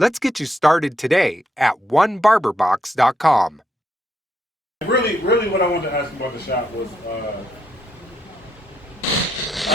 Let's get you started today at onebarberbox.com. Really, what I wanted to ask you about the shop was, all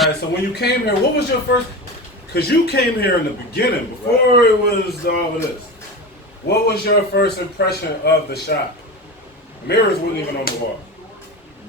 right. So when you came here, what was your first? Because you came here in the beginning, before it was all of this. What was your first impression of the shop? Mirrors wasn't even on the wall.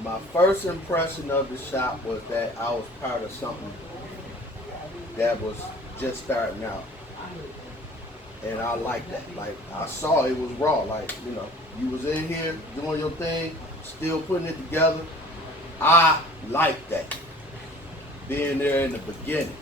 My first impression of the shop was that I was part of something that was just starting out. And I liked that. Like, I saw it was raw. Like, you was in here doing your thing, still putting it together. I liked that. Being there in the beginning.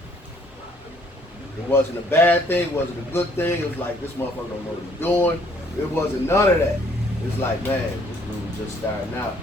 It wasn't a bad thing, it wasn't a good thing. It was like, this motherfucker don't know what he's doing. It wasn't none of that. It's like, man, this dude was just starting out.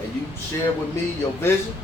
And you shared with me your vision.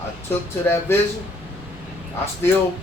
I took to that vision. I still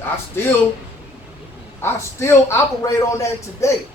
operate on that today.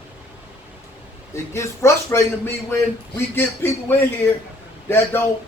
It gets frustrating to me when we get people in here that don't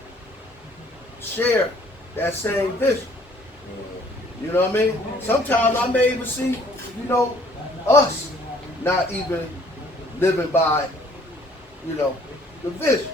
share that same vision. You know what I mean? Sometimes I may even see, us not even living by, the vision.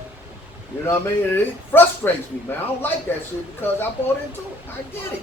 You know what I mean? And it frustrates me, man. I don't like that shit because I bought into it. I get it.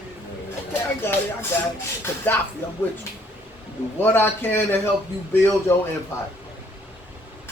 Okay, I got it. Gaddafi, I'm with you. Do what I can to help you build your empire.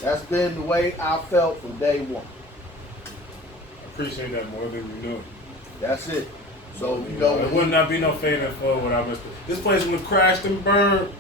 That's been the way I felt from day one. I appreciate that more than you knew. That's it. So, it would not be no fade and flow without Mr. This place would crashed and burned.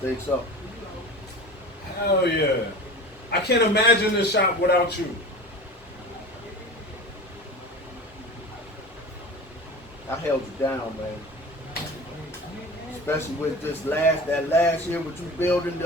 Think so? Hell yeah. I can't imagine this shop without you. I held you down, man. Especially with this last year with you building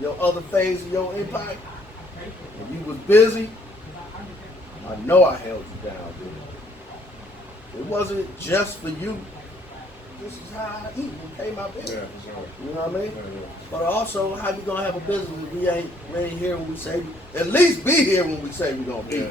your other phase of your empire. When you was busy, I know I held you down, dude. It wasn't just for you. This is how I eat. It pay my bills. Yeah, for sure. You know what I mean? Yeah. But also, how you gonna have a business if we ain't here when we say at least be here when we say we gonna be?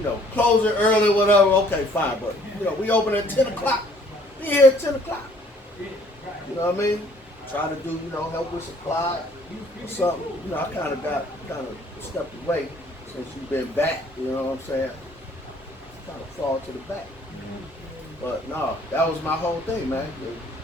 Yeah. Close it early, whatever. Okay, fine. But we open at 10 o'clock. Be here at 10 o'clock. You know what I mean? Try to do, help with supply or something. I kind of stepped away since you've been back. You know what I'm saying? Kind of fall to the back. But no, that was my whole thing, man.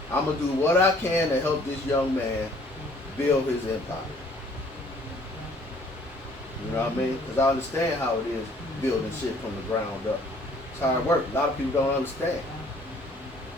I'm going to do what I can to help this young man build his empire. You know what I mean? Because I understand how it is building shit from the ground up. It's hard work. A lot of people don't understand.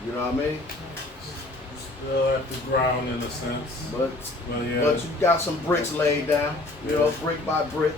You know what I mean? Still at the ground in a sense. But you got some bricks laid down, brick by brick.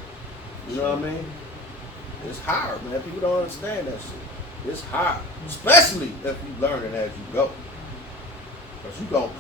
You know what I mean? It's hard, man. People don't understand that shit. It's hard. Especially if you learn it as you go. Because you're going to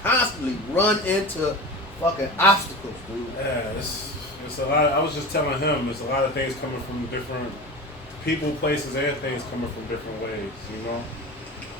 constantly run into fucking obstacles, dude. Yeah, it's a lot. I was just telling him, there's a lot of things coming from different people, places, and things coming from different ways,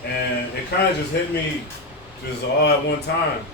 And it kind of just hit me just all at one time.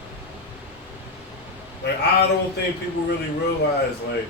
Like, I don't think people really realize, like,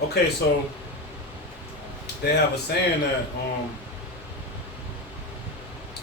okay, so they have a saying that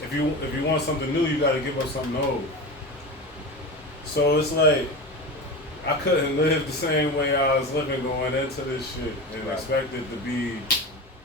if you want something new, you got to give up something old. So it's like I couldn't live the same way I was living going into this shit and expect it to be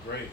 great.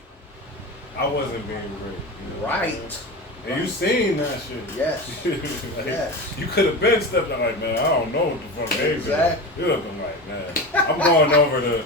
I wasn't being great. Right. And you seen that shit. Yes. Yes. You could have been stepping like, man, I don't know what the fuck they Exactly. You would have been like, man, I'm going over to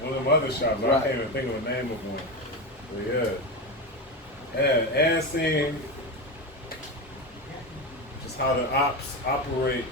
one of them other shops. I can't even think of the name of one. But yeah, and seeing just how the ops operate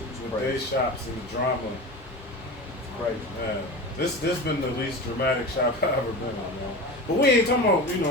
with their shops and the drama. It's crazy. Man, this been the least dramatic shop I've ever been on, man. But we ain't talking about, we're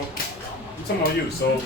talking about you. So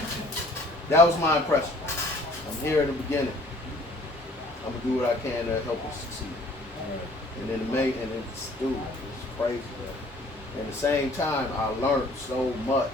that was my impression. I'm here in the beginning. I'm gonna do what I can to help us succeed. And then it's crazy, man. At the same time, I learned so much.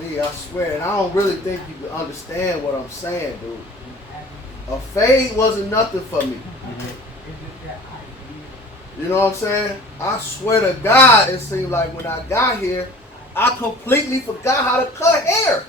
I swear, and I don't really think you can understand what I'm saying, dude. A fade wasn't nothing for me. You know what I'm saying? I swear to God, it seemed like when I got here, I completely forgot how to cut hair.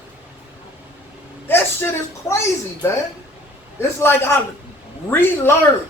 That shit is crazy, man. It's like I relearned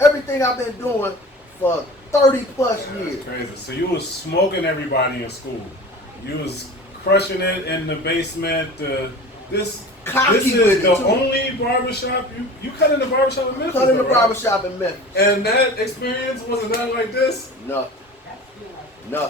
everything I've been doing for 30 plus years. That's crazy. So you was smoking everybody in school. You was crushing it in the basement. This is the only barbershop you cut in the barbershop in Memphis. Cut in the barbershop in Memphis. And that experience wasn't nothing like this? No.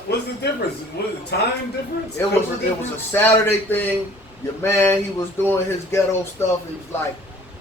What's the difference? Was it time difference? It was a Saturday thing. Your man, he was doing his ghetto stuff. It was like,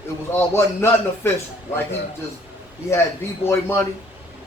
wasn't nothing official. Like he had B-boy money.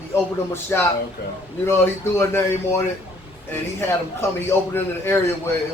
He opened him a shop. Okay. You know, he threw a name on it, and he had him come. He opened it in an area where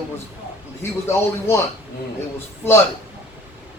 he was the only one. It was flooded.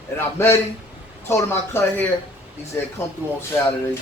And I met him, told him I cut hair. He said, come through on Saturday.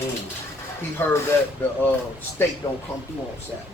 He heard that the state don't come through on Saturday.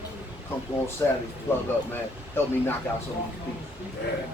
Come through on Saturday, plug up, man. Help me knock out some of these people. Yeah.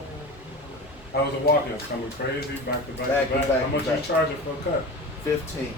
How was the walk-ins? Coming crazy, back to back. How much you charging for a cut? 15.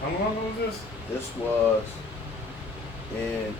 How long ago was this? This was in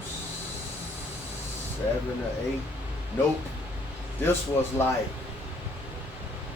07 or 8. Nope. This was like,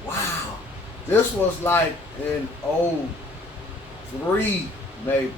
wow. This was like in 03, maybe.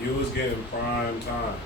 You was getting prime time.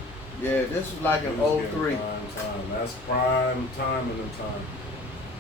Yeah, this was like in 03. Prime time. That's prime time in the time.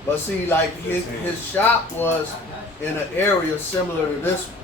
But see, like his shop was in an area similar to this one.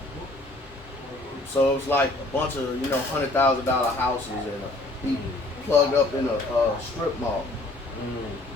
So it was like a bunch of, $100,000 houses, and he plugged up in a strip mall.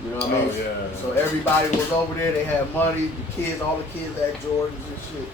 You know what I mean? Yeah. So everybody was over there. They had money. The kids, all the kids had Jordans and shit.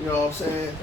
You know what I'm saying?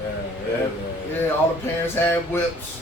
Yeah. All the parents had whips.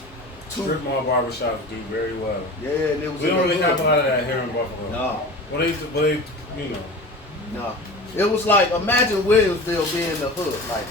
Strip mall barbershops do very well. Yeah, and it was. We don't really have a lot of that here in Buffalo. No. No. It was like, imagine Williamsville being the hood, like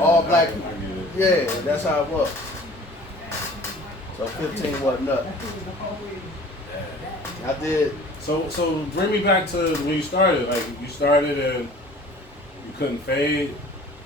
all black people. Yeah, that's how it was. So 15 wasn't nothing. I did. So bring me back to when you started. Like you started and you couldn't fade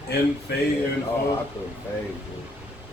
in. Oh, I couldn't fade, dude.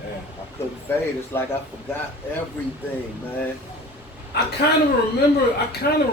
Yeah. I couldn't fade. It's like I forgot everything, man. I kind of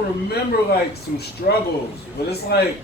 remember like some struggles, but it's like,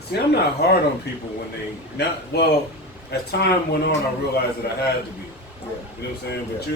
see, I'm not hard on people when they not. Well, as time went on, I realized that I had to be. Yeah. You know what I'm saying? But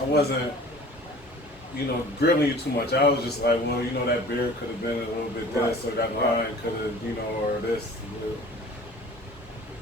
I wasn't, grilling you too much. I was just like, well, that beard could have been a little bit this, or that line could have, or this.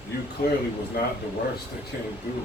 You clearly was not the worst that came through.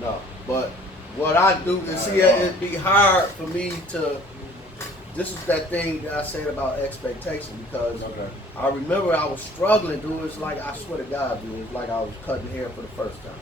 No. But what I do is it'd be hard for me to. This is that thing that I said about expectation, because I remember I was struggling, dude. It's like, I swear to God, dude, it's like I was cutting hair for the first time.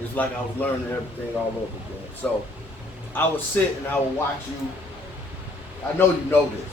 It's like I was learning everything all over again. So I would sit and I would watch you. I know you know this.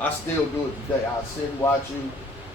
I still do it today. I would sit and watch you.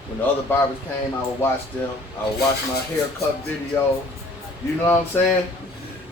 When the other barbers came, I would watch them. I would watch my haircut video. You know what I'm saying?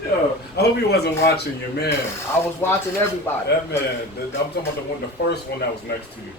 Yo, I hope he wasn't watching your man. I was watching everybody. That man, I'm talking about the first one that was next to you.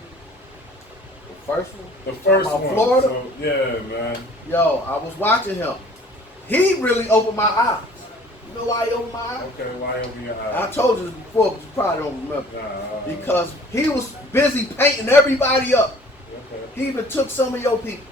The first one? The first one. Florida? So, yeah, man. Yo, I was watching him. He really opened my eyes. You know why he opened my eyes? Okay, why open your eyes? I told you this before, but you probably don't remember. Because he was busy painting everybody up. Okay. He even took some of your people.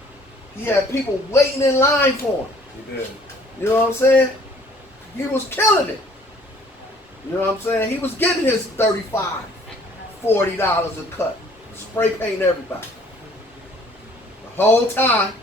He had people waiting in line for him. He did. You know what I'm saying? He was killing it. You know what I'm saying? He was getting his $35, $40 a cut. Spray painting everybody. The whole time,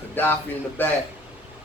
Gaddafi in the back,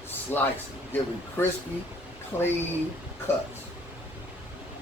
slicing, giving crispy, clean cuts.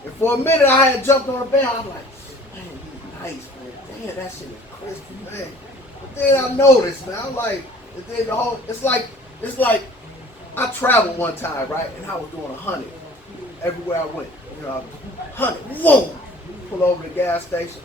And for a minute, I had jumped on the band. I'm like, man, he's nice, man. Damn, that shit is crispy, man. But then I noticed, man. I'm like, and then it's like I traveled one time, right? And I was doing 100 everywhere I went. 100, whoa! Pull over the gas station.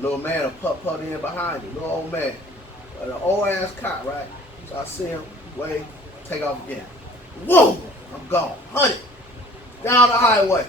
Little man will put in behind you. Little old man. An old ass cop, right? So I see him, wait, take off again. Whoa! I'm gone. 100. Down the highway.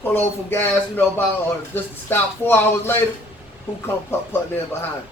Pull over for gas, or just to stop 4 hours later. Who come putting in behind me?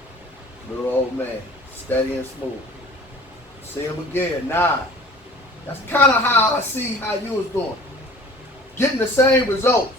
Little old man. Steady and smooth. See him again. Nah. That's kind of how I see how you was doing. Getting the same results.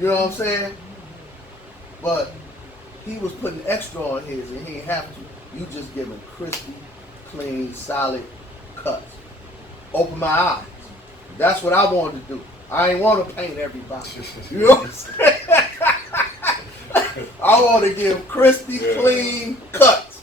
You know what I'm saying? But he was putting extra on his, and he didn't have to. You just give him crispy, clean, solid cuts. Open my eyes. That's what I wanted to do. I ain't want to paint everybody. You know what I'm saying? I want to give crispy, clean cuts.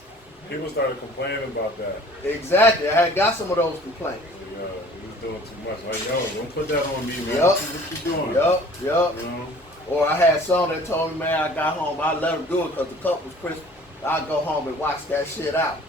People started complaining about that. Exactly. I had got some of those complaints. Yeah, he was doing too much. Like, yo, don't put that on me, man. Yup. What you doing? Yup. You know? Or I had some that told me, man, I got home, I let them do it because the cut was crispy. I'd go home and watch that shit out.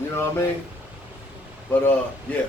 You know what I mean? But yeah.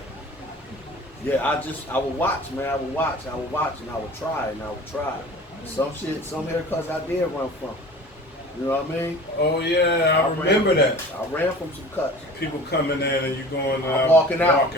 Yeah, I would watch, man. I would watch, and I would try. Some haircuts I did run from. You know what I mean? Oh yeah, I remember that. I ran from some cuts. People coming in and you going I'm walking out.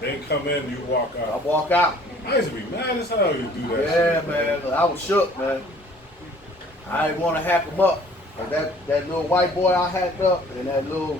They come in, you walk I out. walk out. I used to be mad as hell you do that Yeah, shit. man. I was shook, man. I didn't want to hack him up. But that little white boy I hacked up, and that little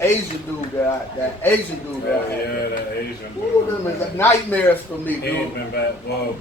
Asian dude that I hacked Oh, up. yeah, that Asian Ooh, dude. them is nightmares for me, He ain't dude. been bad. Well,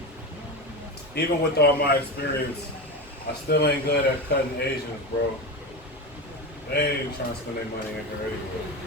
even with all my experience, I still ain't good at cutting Asians, bro. They ain't trying to spend their money in here anyway.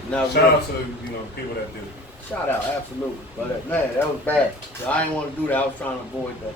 Not Shout really. out to people that do. Shout out, absolutely. But man, that was bad. I didn't want to do that. I was trying to avoid that.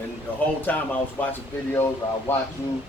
And the whole time I was watching videos, I watched you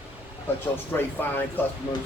cut your straight fine customers.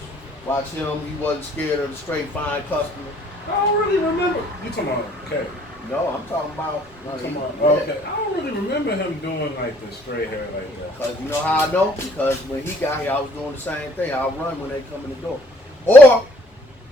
Watch him. He wasn't scared of the straight fine customer. I don't really remember. You talking about okay? No, I'm talking about. Okay. I don't really remember him doing like the straight hair like that. Because you know how I know? Because when he got here, I was doing the same thing. I'll run when they come in the door. Or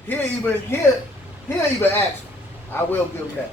he'll even ask me. I will give him that.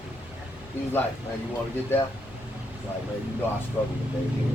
He's like, man, you want to get that? He's like, man, you know I struggle with that here.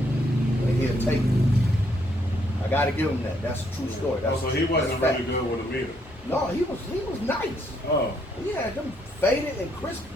But he'll take it. I got to give him that. That's a true story. That's So he wasn't that's really fact. good with him either. No, he was nice. Oh. He had them faded and crispy.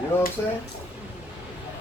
You know what I'm saying?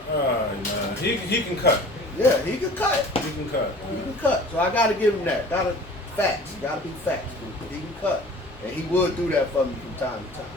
Nah. He can cut. Yeah, he could cut. He can cut. He can cut. So I gotta give him that. Gotta be facts, dude. He can cut. And he would do that for me from time to time.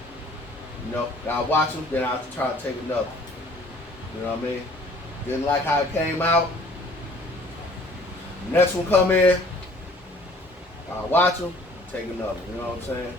You know, I watch him, then I try to take another. You know what I mean? Didn't like how it came out. Next one come in, I watch him, take another. You know what I'm saying?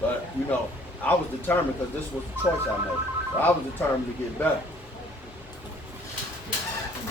But you know, I was determined because this was the choice I made. So I was determined to get better.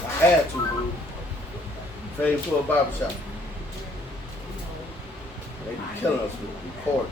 I had to, dude. Fame to a barber shop. They be killing us with recording.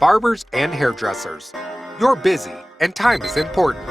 Barbers and hairdressers, you're busy and time is important.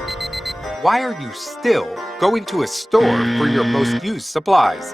Why are you still going to a store for your most used supplies?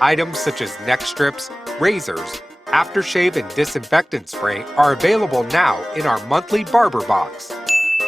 Items such as neck strips, razors, aftershave, and disinfectant spray are available now in our monthly Barber Box.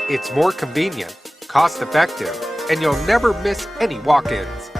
It's more convenient, cost-effective, and you'll never miss any walk-ins.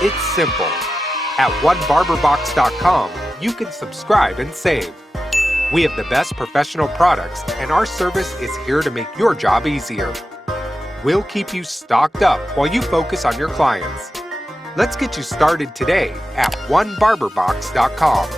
It's simple. At onebarberbox.com, you can subscribe and save. We have the best professional products, and our service is here to make your job easier. We'll keep you stocked up while you focus on your clients. Let's get you started today at onebarberbox.com.